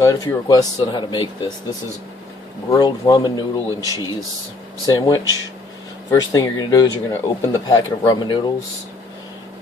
I had a few requests on how to make this. This is grilled ramen noodle and cheese sandwich. First thing you're going to do is you're going to open the packet of ramen noodles,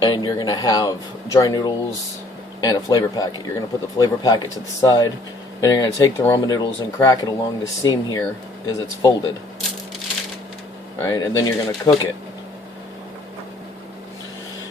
and you're going to have dry noodles and a flavor packet. You're going to put the flavor packet to the side, and you're going to take the ramen noodles and crack it along the seam here because it's folded. Alright, and then you're going to cook it.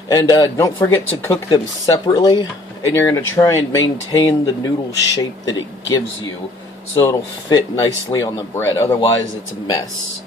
And don't forget to cook them separately, and you're going to try and maintain the noodle shape that it gives you so it'll fit nicely on the bread. Otherwise, it's a mess.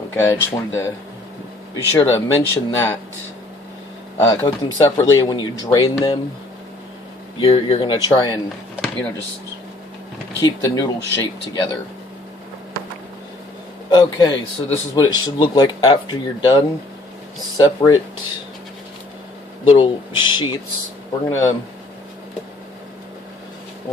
Okay, I just wanted to be sure to mention that. Cook them separately, and when you drain them, you're going to try and, just keep the noodle shape together. Okay, so this is what it should look like after you're done. Separate little sheets. We're gonna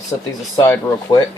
set these aside real quick.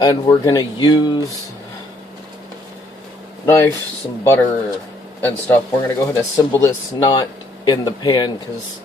And we're gonna use knife, some butter and stuff. We're gonna go ahead and assemble this not in the pan because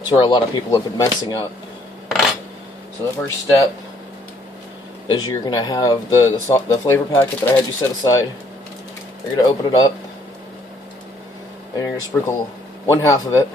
it's where a lot of people have been messing up. So the first step is you're gonna have the flavor packet that I had you set aside. You're going to open it up, and you're going to sprinkle 1/2 of it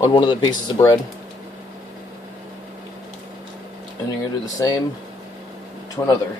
on one of the pieces of bread, and you're going to do the same to another,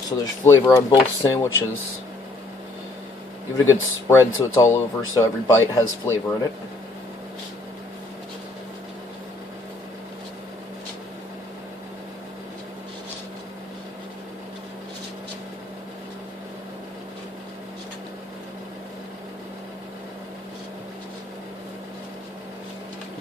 so there's flavor on both sandwiches. Give it a good spread so it's all over, so every bite has flavor in it.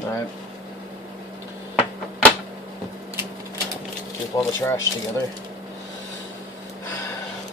Alright. Keep all the trash together.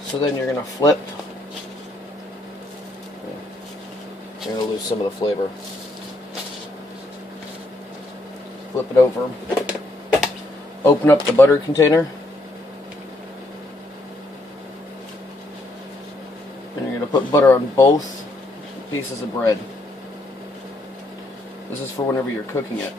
So then you're going to flip. You're going to lose some of the flavor. Flip it over. Open up the butter container. And you're going to put butter on both pieces of bread. This is for whenever you're cooking it.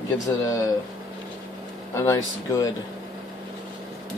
It gives it a nice, good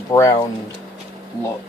brown look.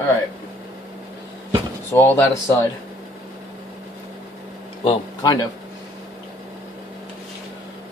Alright, so all that aside, well, kind of,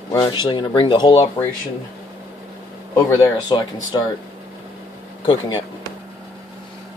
we're actually going to bring the whole operation over there so I can start cooking it.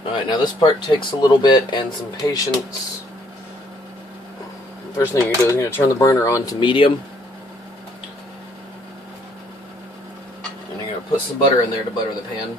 Alright, now this part takes a little bit and some patience. First thing you're going to do is you're going to turn the burner on to medium. And you're going to put some butter in there to butter the pan.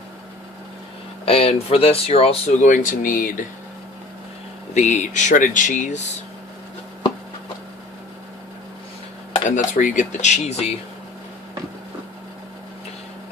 And for this, you're also going to need the shredded cheese. And that's where you get the cheesy.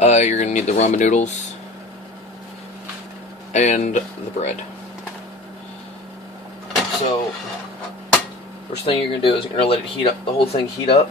You're going to need the ramen noodles. And the bread. So, first thing you're going to do is you're going to let it heat up, the whole thing heat up.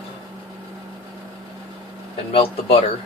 And melt the butter.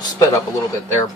Sped up a little bit there.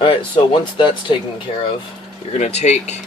Alright, so once that's taken care of, you're going to take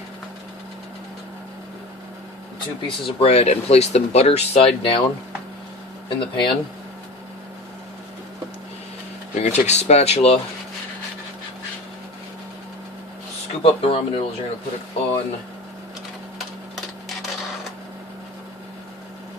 2 pieces of bread and place them butter side down in the pan. You're going to take a spatula, scoop up the ramen noodles, you're going to put it on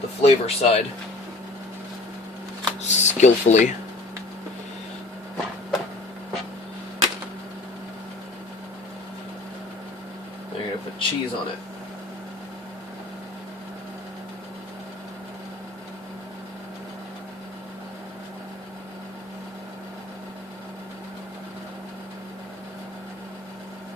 the flavor side, skillfully. You're going to put cheese on it.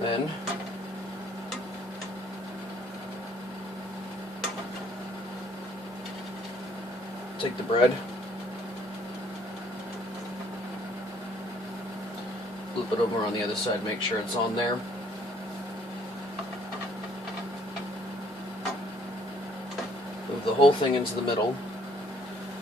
Then take the bread, flip it over on the other side, make sure it's on there. Move the whole thing into the middle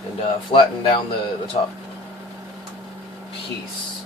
and flatten down the top piece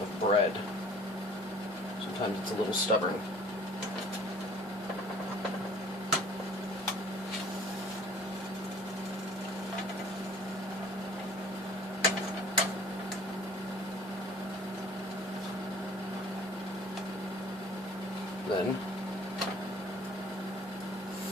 of bread. Sometimes it's a little stubborn. Then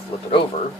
flip it over.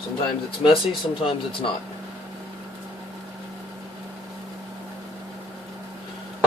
Sometimes it's messy, sometimes it's not.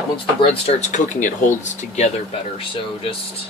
Once the bread starts cooking, it holds together better, so that's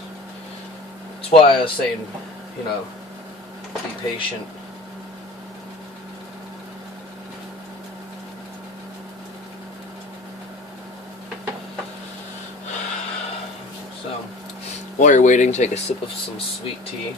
why I was saying, you know, be patient. So, while you're waiting, take a sip of some sweet tea.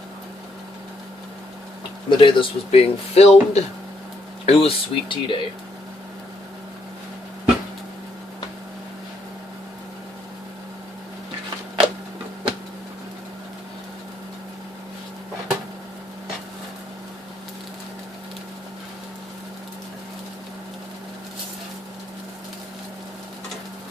The day this was being filmed, it was sweet tea day.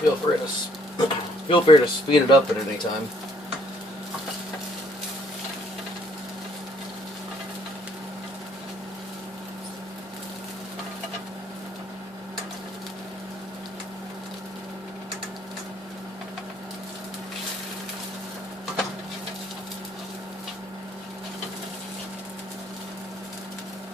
Feel free to speed it up at any time.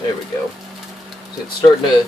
There we go. See, it's starting to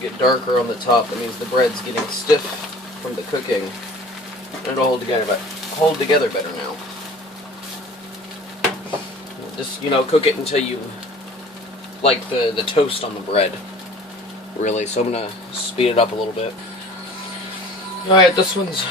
get darker on the top. That means the bread's getting stiff from the cooking. And it'll hold together better now. Just, you know, cook it until you like the toast on the bread. Really, so I'm gonna speed it up a little bit. Alright, this one's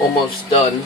almost done.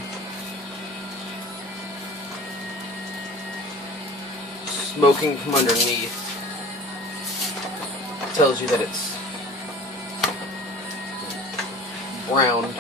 Smoking from underneath tells you that it's brown.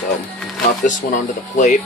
So, pop this one onto the plate.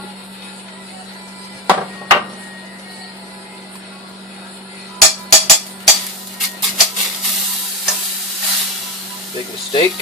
Big mistake.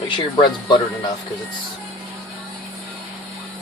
Make sure your bread's buttered enough, because it's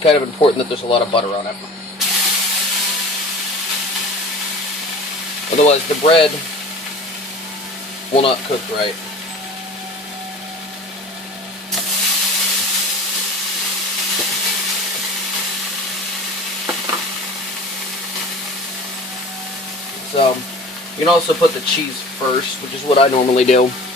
kind of important that there's a lot of butter on it. Otherwise, the bread will not cook right. So, you can also put the cheese first, which is what I normally do.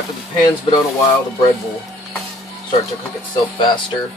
After the pan's been on a while, the bread will start to cook itself faster.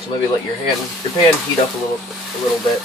So maybe let your pan heat up a little bit.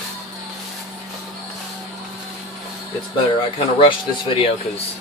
It's better. I kind of rushed this video because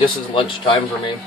this is lunchtime for me.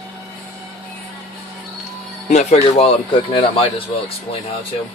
And I figured while I'm cooking it, I might as well explain how to.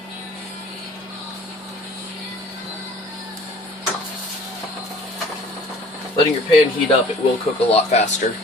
Letting your pan heat up, it will cook a lot faster.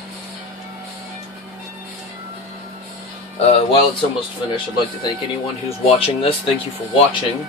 While it's almost finished, I'd like to thank anyone who's watching this. Thank you for watching.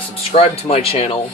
Subscribe to my channel.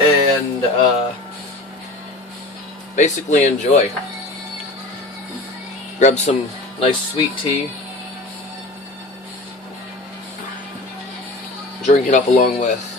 And basically enjoy. Grab some nice sweet tea. Drink it up along with.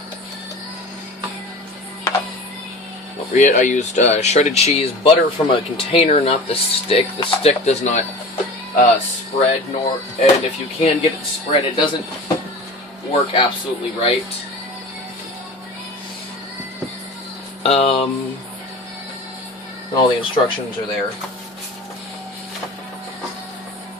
Don't forget, I used shredded cheese, butter from a container, not the stick. The stick does not spread, and if you can get it to spread, it doesn't work absolutely right. All the instructions are there.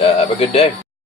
And, have a good day.